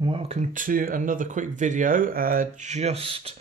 Welcome to another quick video just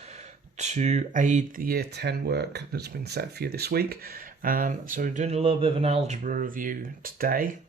to aid the Year 10 work that's been set for you this week. So we're doing a little bit of an algebra review today.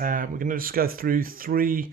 We're going to just go through three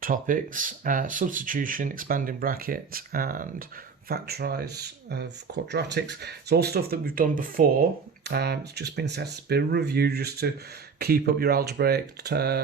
topics: substitution, expanding bracket, and factorize of quadratics. It's all stuff that we've done before. It's just been set as a bit of a review just to keep up your algebraic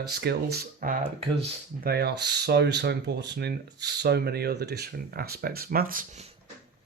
skills because they are so important in so many other different aspects of maths.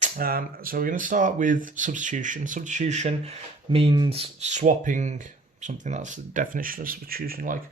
So we're going to start with substitution. Substitution means swapping something. That's the definition of substitution. Like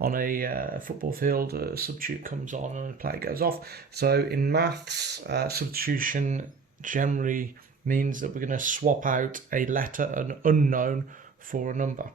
on a football field, a substitute comes on and a player goes off. So in maths, substitution generally means that we're going to swap out a letter, an unknown, for a number.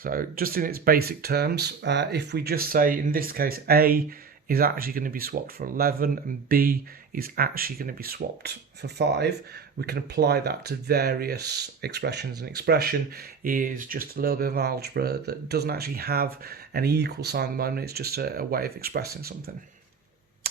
So just in its basic terms, if we just say, in this case, A is actually going to be swapped for 11 and B is actually going to be swapped for 5, we can apply that to various expressions. An expression is just a little bit of algebra that doesn't actually have any equal sign at the moment. It's just a way of expressing something.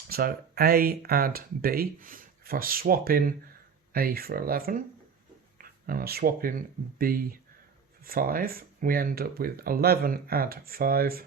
So A add B, if I swap in A for 11 and I swap in B for 5, we end up with 11 add 5,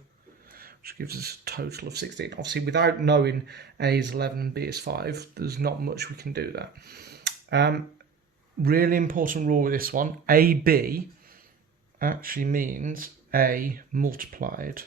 which gives us a total of 16. Obviously, without knowing A is 11 and B is 5, there's not much we can do there. Really important rule with this one: AB actually means A multiplied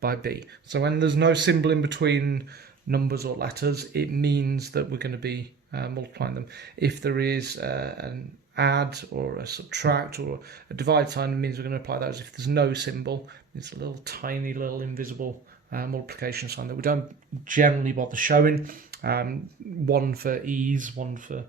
by B. So when there's no symbol in between numbers or letters, it means that we're going to be multiplying them. If there is an add or a subtract or a divide sign, it means we're going to apply those. If there's no symbol, it's a little tiny little invisible multiplication sign that we don't generally bother showing. One for ease, one for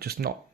just not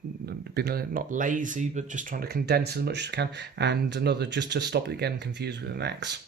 being not lazy, but just trying to condense as much as you can, and another just to stop it getting confused with an X.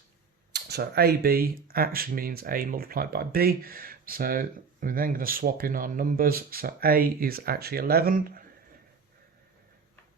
So AB actually means A multiplied by B. So we're then going to swap in our numbers. So A is actually 11.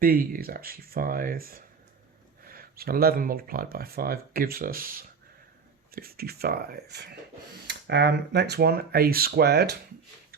B is actually 5. So 11 multiplied by 5 gives us 55. Next one, A squared.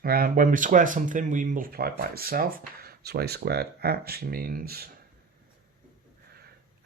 When we square something, we multiply it by itself. So A squared actually means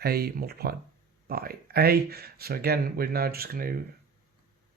A multiplied by A. So again, we're now just going to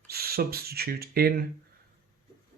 substitute in.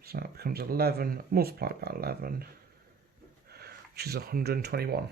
So that becomes 11 multiplied by 11, which is 121.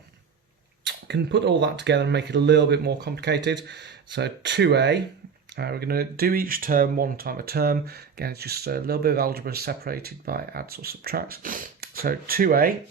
Can put all that together and make it a little bit more complicated. So 2A, we're going to do each term one time a term. Again, it's just a little bit of algebra separated by adds or subtracts. So 2A,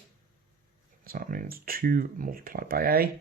so that means 2 multiplied by A,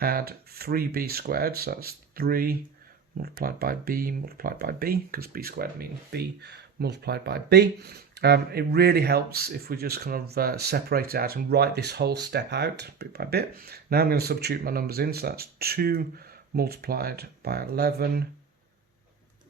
add 3B squared, so that's 3 multiplied by B multiplied by B, because B squared means B multiplied by B. It really helps if we just kind of separate it out and write this whole step out bit by bit. Now I'm going to substitute my numbers in, so that's 2 multiplied by 11,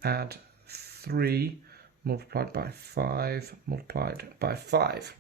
add 3 multiplied by 5 multiplied by 5.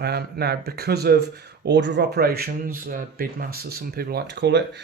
Now, because of order of operations, BIDMAS as some people like to call it,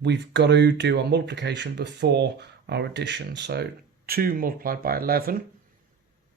we've got to do our multiplication before our addition. So 2 multiplied by 11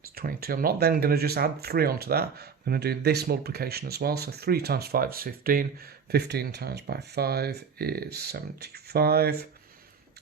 is 22. I'm not then going to just add 3 onto that. I'm going to do this multiplication as well. So 3 times 5 is 15. 15 times by 5 is 75.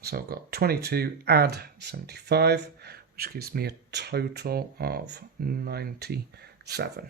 So I've got 22 add 75, which gives me a total of 97.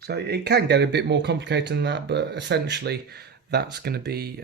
So it can get a bit more complicated than that, but essentially that's going to be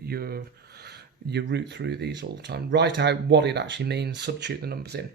your route through these all the time. Write out what it actually means, substitute the numbers in.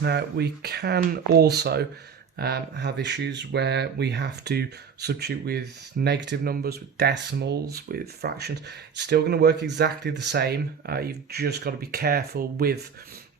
Now, we can also have issues where we have to substitute with negative numbers, with decimals, with fractions. It's still going to work exactly the same. You've just got to be careful with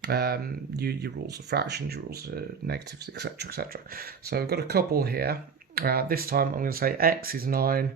your rules of fractions, your rules of negatives, etc., etc. So I've got a couple here. This time I'm going to say x is 9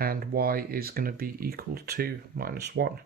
and y is going to be equal to minus 1.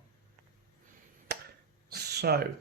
So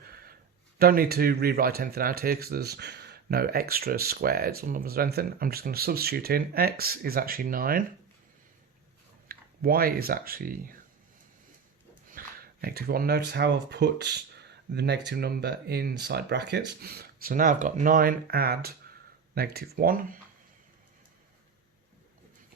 don't need to rewrite anything out here because there's no extra squares or numbers or anything. I'm just going to substitute in. X is actually 9. Y is actually negative 1. Notice how I've put the negative number inside brackets. So now I've got 9 add -1,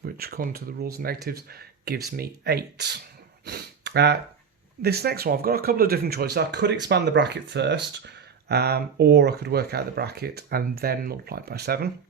which according to the rules of negatives gives me 8. This next one, I've got a couple of different choices. I could expand the bracket first, or I could work out the bracket and then multiply it by 7.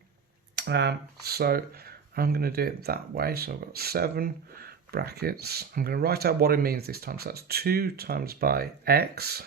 So I'm going to do it that way. So I've got 7 brackets. I'm going to write out what it means this time. So that's 2 times by x,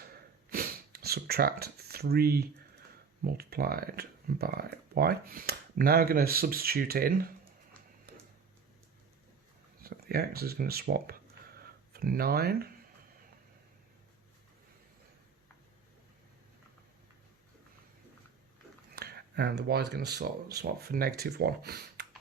subtract 3 multiplied by y. I'm now going to substitute in. So the x is going to swap for 9. And the y is going to swap for -1.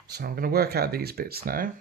So I'm going to work out these bits now.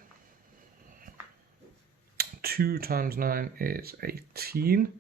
2 times 9 is 18.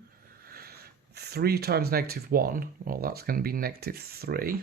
3 times -1, well, that's going to be -3.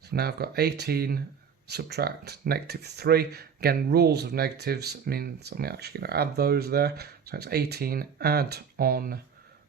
So now I've got 18 subtract -3. Again, rules of negatives means I'm actually going to add those there. So it's 18 add on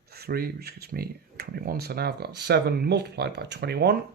3, which gives me 21. So now I've got 7 multiplied by 21.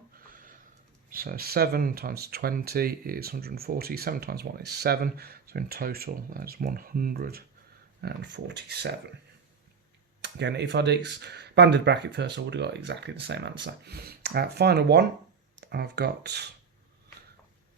So 7 times 20 is 140. 7 times 1 is 7. So in total, that's 147. Again, if I'd expanded the bracket first, I would have got exactly the same answer. Final one, I've got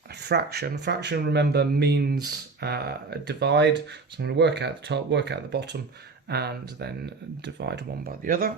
a fraction. A fraction, remember, means a divide. So I'm going to work out the top, work out the bottom, and then divide one by the other.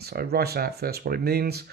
So I write out first what it means.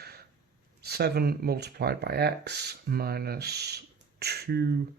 7 multiplied by x minus 2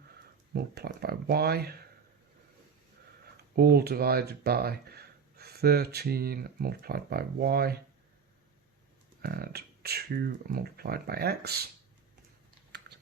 multiplied by y, all divided by 13 multiplied by y, and 2 multiplied by x.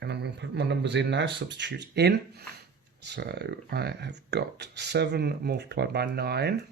And I'm going to put my numbers in now, substitute in. So I have got 7 multiplied by 9,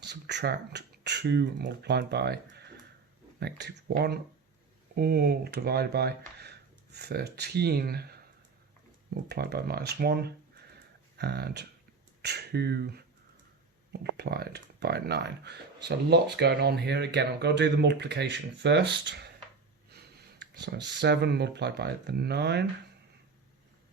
subtract 2 multiplied by -1, all divided by 13 multiplied by -1, and 2 multiplied by 9. So lots going on here. Again, I've got to do the multiplication first. So 7 multiplied by the 9.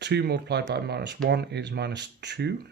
2 multiplied by -1 is -2.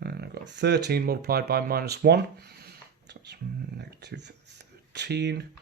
And I've got 13 multiplied by -1. So that's -13.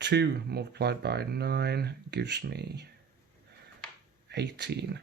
2 multiplied by 9 gives me 18.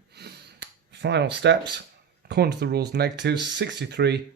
Final steps. According to the rules of negatives, 63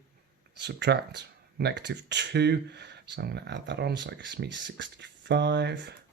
subtract -2. So I'm going to add that on. So it gives me 65.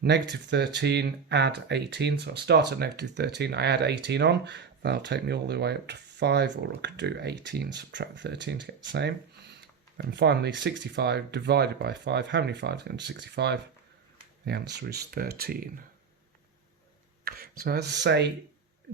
-13 add 18. So I start at -13. I add 18 on. That'll take me all the way up to 5, or I could do 18 subtract 13 to get the same. And finally, 65 divided by 5. How many 5s go into 65? The answer is 13. So as I say,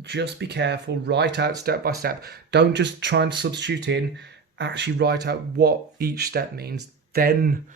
just be careful, write out step by step. Don't just try and substitute in, actually write out what each step means, then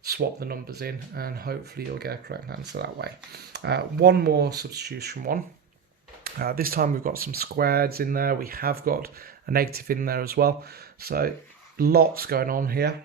swap the numbers in, and hopefully you'll get a correct answer that way. One more substitution one. This time we've got some squareds in there. We have got a negative in there as well. So lots going on here.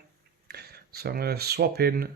So I'm going to swap in.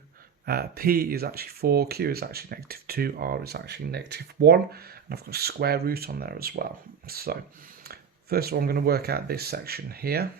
P is actually 4, Q is actually -2, R is actually -1, and I've got a square root on there as well. So first of all, I'm going to work out this section here.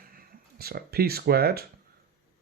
So P squared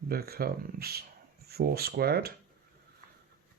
becomes 4 squared.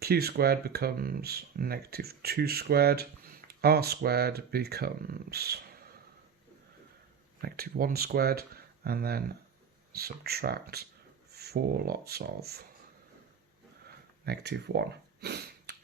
Q squared becomes -2 squared. R squared becomes -1 squared, and then subtract 4 lots of -1.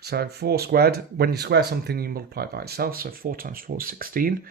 So 4 squared, when you square something, you multiply by itself. So 4 times 4 is 16.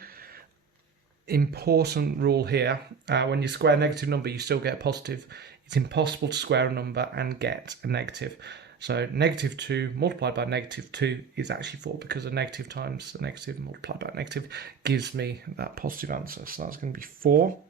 Important rule here, when you square a negative number, you still get a positive. It's impossible to square a number and get a negative. So -2 multiplied by -2 is actually 4, because a negative times a negative multiplied by a negative gives me that positive answer. So that's going to be 4.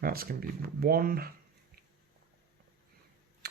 That's going to be 1.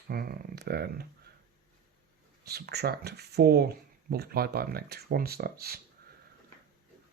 And then subtract 4 multiplied by -1, so that's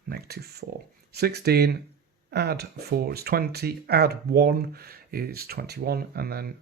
-4. 16, add 4 is 20, add 1 is 21, and then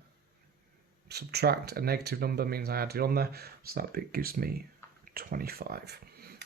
subtract a negative number means I add it on there, so that bit gives me 25.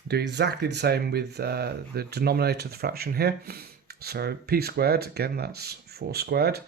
Do exactly the same with the denominator of the fraction here. So p squared, again that's 4 squared,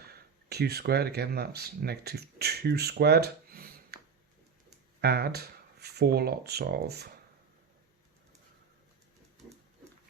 q squared, again that's -2 squared, add 4 lots of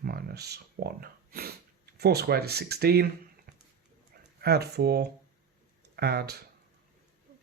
-1. 4 squared is 16, add 4, add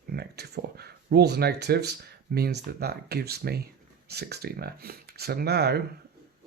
-4. Rules of negatives means that that gives me 16 there. So now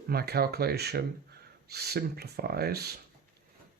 my calculation simplifies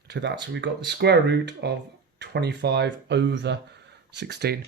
to that. So we've got the square root of 25 over 16.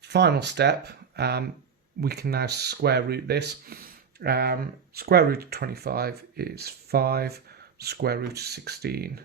Final step, we can now square root this. Square root of 25 is 5, square root of 16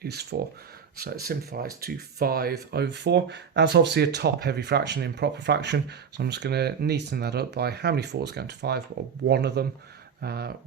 is 4. So it simplifies to 5 over 4. That's obviously a top-heavy fraction in proper fraction, so I'm just going to neaten that up by how many 4s going to 5, or one of them,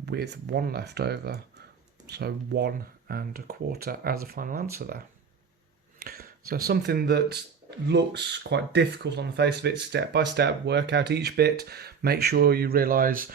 with 1 left over. So 1 1/4 as a final answer there. So something that looks quite difficult on the face of it, step by step, work out each bit, make sure you realise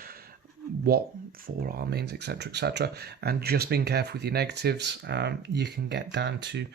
what 4r means, etc, etc, and just being careful with your negatives, you can get down to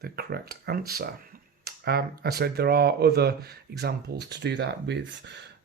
the correct answer. I said there are other examples to do that with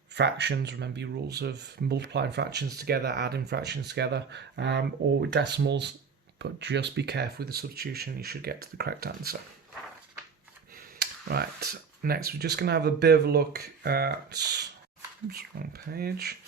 fractions. Remember your rules of multiplying fractions together, adding fractions together, or with decimals, but just be careful with the substitution, you should get to the correct answer. Right, next we're just going to have a bit of a look at, oops, wrong page.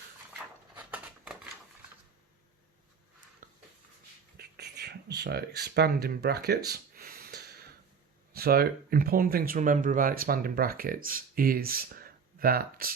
So expanding brackets. So important thing to remember about expanding brackets is that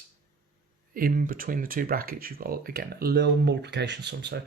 in between the two brackets you've got, again, a little multiplication sum. So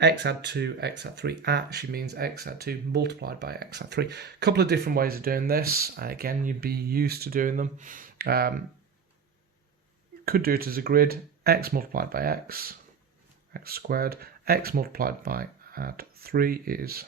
x add 2, x add 3 actually means x add 2 multiplied by x add 3. A couple of different ways of doing this. Again, you'd be used to doing them. Could do it as a grid. X multiplied by x squared. X multiplied by add 3 is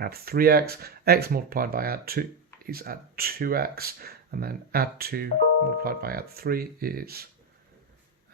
add 3x. X multiplied by add 2 is add 2x. And then add 2 multiplied by add 3 is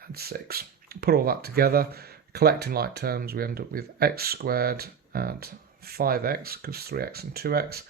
add 6. Put all that together. Collecting like terms, we end up with x squared add 5x, because 3x and 2x,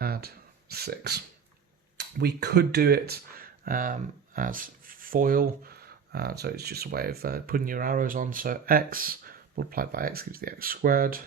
add 6. We could do it as FOIL, so it's just a way of putting your arrows on. So x multiplied by x gives the x squared,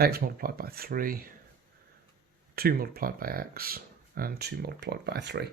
x multiplied by 3, 2 multiplied by x, and 2 multiplied by 3.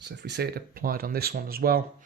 So if we see it applied on this one as well,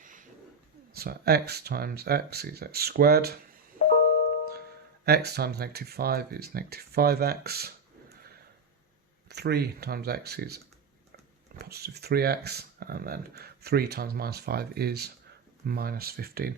so x times x is x squared, x times -5 is -5x, 3 times x is positive 3x, and then 3 times -5 is -15.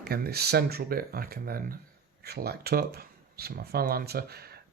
Again, this central bit I can then collect up, so my final answer,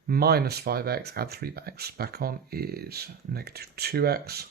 -5x, add 3x back on, is -2x.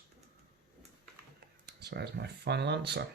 So there's my final answer.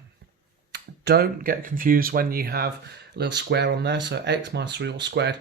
Don't get confused when you have a little square on there. So x minus 3 all squared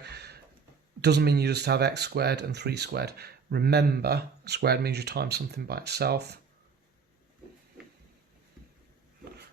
doesn't mean you just have x squared and 3 squared. Remember, squared means you times something by itself.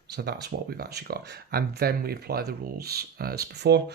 So that's what we've actually got. And then we apply the rules as before.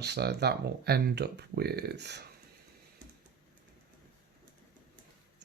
So that will end up with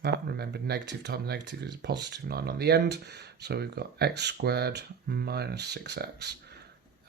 that. Remember, negative times negative is a positive 9 on the end. So we've got x squared minus 6x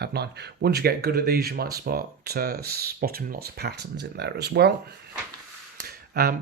add 9. Once you get good at these, you might spotting lots of patterns in there as well.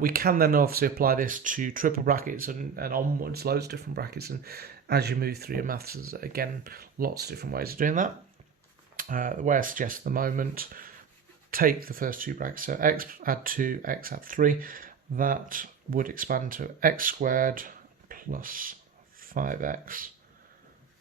We can then obviously apply this to triple brackets and onwards, loads of different brackets. And as you move through your maths, there's, again, lots of different ways of doing that. The way I suggest at the moment, take the first two brackets, so x add 2, x add 3. That would expand to x squared plus 5x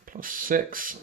plus 6.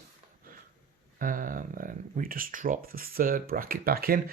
And then we just drop the third bracket back in,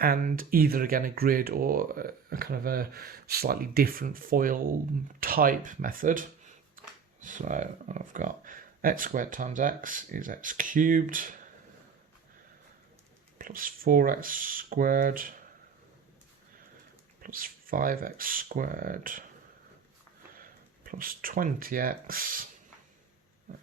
and either again a grid or a kind of a slightly different FOIL type method. So I've got x squared times x is x cubed plus 4x squared plus 5x squared plus 20x.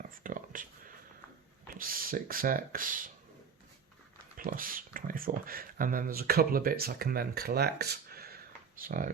I've got plus 6x plus 24. And then there's a couple of bits I can then collect. So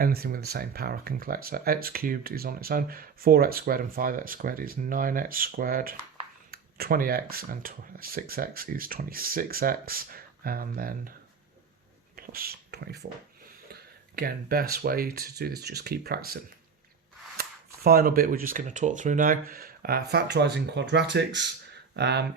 anything with the same power I can collect. So x cubed is on its own. 4x squared and 5x squared is 9x squared. 20x and 6x is 26x. And then plus 24. Again, best way to do this, just keep practicing. Final bit we're just going to talk through now. Factorizing quadratics.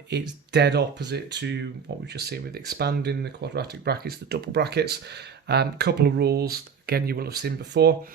It's dead opposite to what we've just seen with expanding the quadratic brackets, the double brackets. Couple of rules, again, you will have seen before.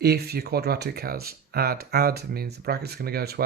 If your quadratic has add, it means the bracket's going to go to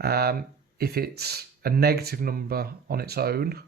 add. If it's a negative number on its own,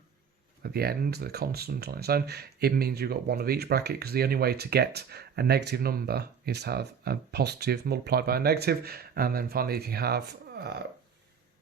at the end, the constant on its own, it means you've got one of each bracket, because the only way to get a negative number is to have a positive multiplied by a negative. And then finally, if you have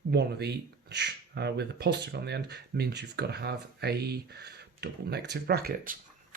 one of each with a positive on the end, it means you've got to have a double negative bracket.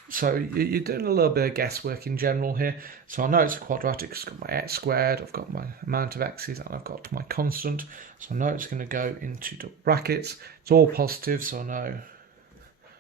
So you're doing a little bit of guesswork in general here. So I know it's a quadratic, it's got my x squared, I've got my amount of x's, and I've got my constant. So I know it's going to go into double brackets. It's all positive, so I know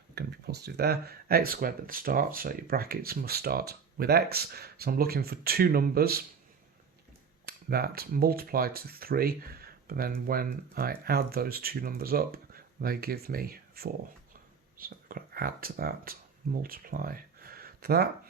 it's going to be positive there. X squared at the start, so your brackets must start with x. So I'm looking for two numbers that multiply to 3, but then when I add those two numbers up, they give me 4. So I've got to add to that, multiply to that.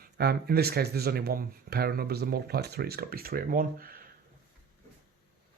In this case, there's only one pair of numbers that multiply to 3. It's got to be 3 and 1.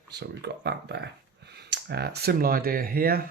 So we've got that there. Similar idea here.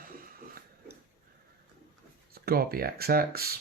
It's got to be xx.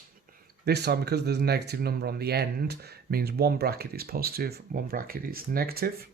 This time, because there's a negative number on the end, means one bracket is positive, one bracket is negative.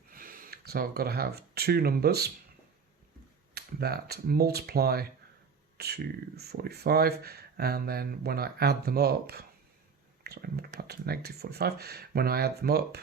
So I've got to have two numbers that multiply to 45, and then when I add them up, multiply to negative 45, when I add them up,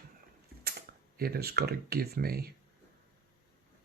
it has got to give me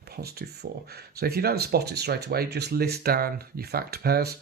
positive 4. So if you don't spot it straight away, just list down your factor pairs.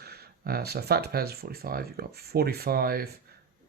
So factor pairs of 45, you've got 45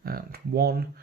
and 1.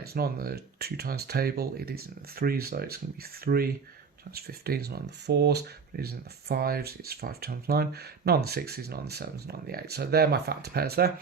It's not on the 2 times table, it is in the 3s, so it's going to be 3 times 15, it's not in the 4s, but it is in the 5s, it's 5 times 9, not on the 6s, not on the 7s, not on the 8s. So they're my factor pairs there.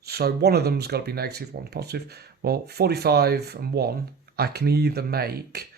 So one of them's got to be negative, one's positive. Well, 45 and 1, I can either make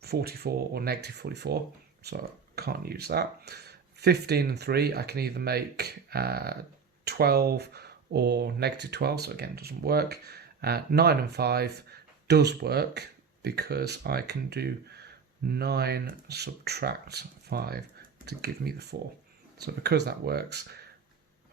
44 or negative 44, so I can't use that. 15 and 3, I can either make 12 or negative 12, so again, doesn't work. 9 and 5 does work, because I can do 9 subtract 5 to give me the 4. So because that works,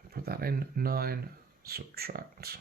I'll put that in, 9 subtract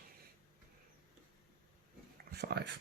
5.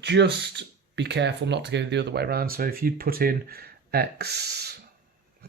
Just be careful not to go the other way around. So if you'd put in x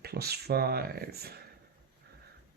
plus 5,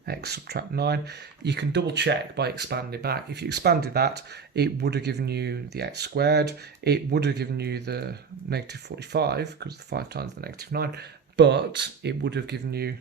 x subtract 9, you can double check by expanding back. If you expanded that, it would have given you the x squared, it would have given you the negative 45, because the 5 times the negative 9, but it would have given you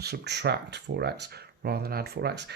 subtract 4x rather than add 4x.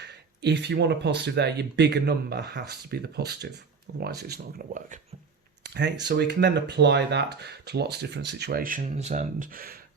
If you want a positive there, your bigger number has to be the positive, otherwise it's not going to work. Okay, so we can then apply that to lots of different situations, and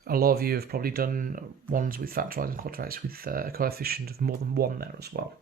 a lot of you have probably done ones with factorizing quadratics with a coefficient of more than 1 there as well.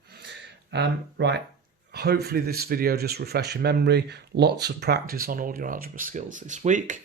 Right, hopefully this video just refreshed your memory. Lots of practice on all your algebra skills this week.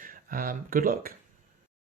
Good luck.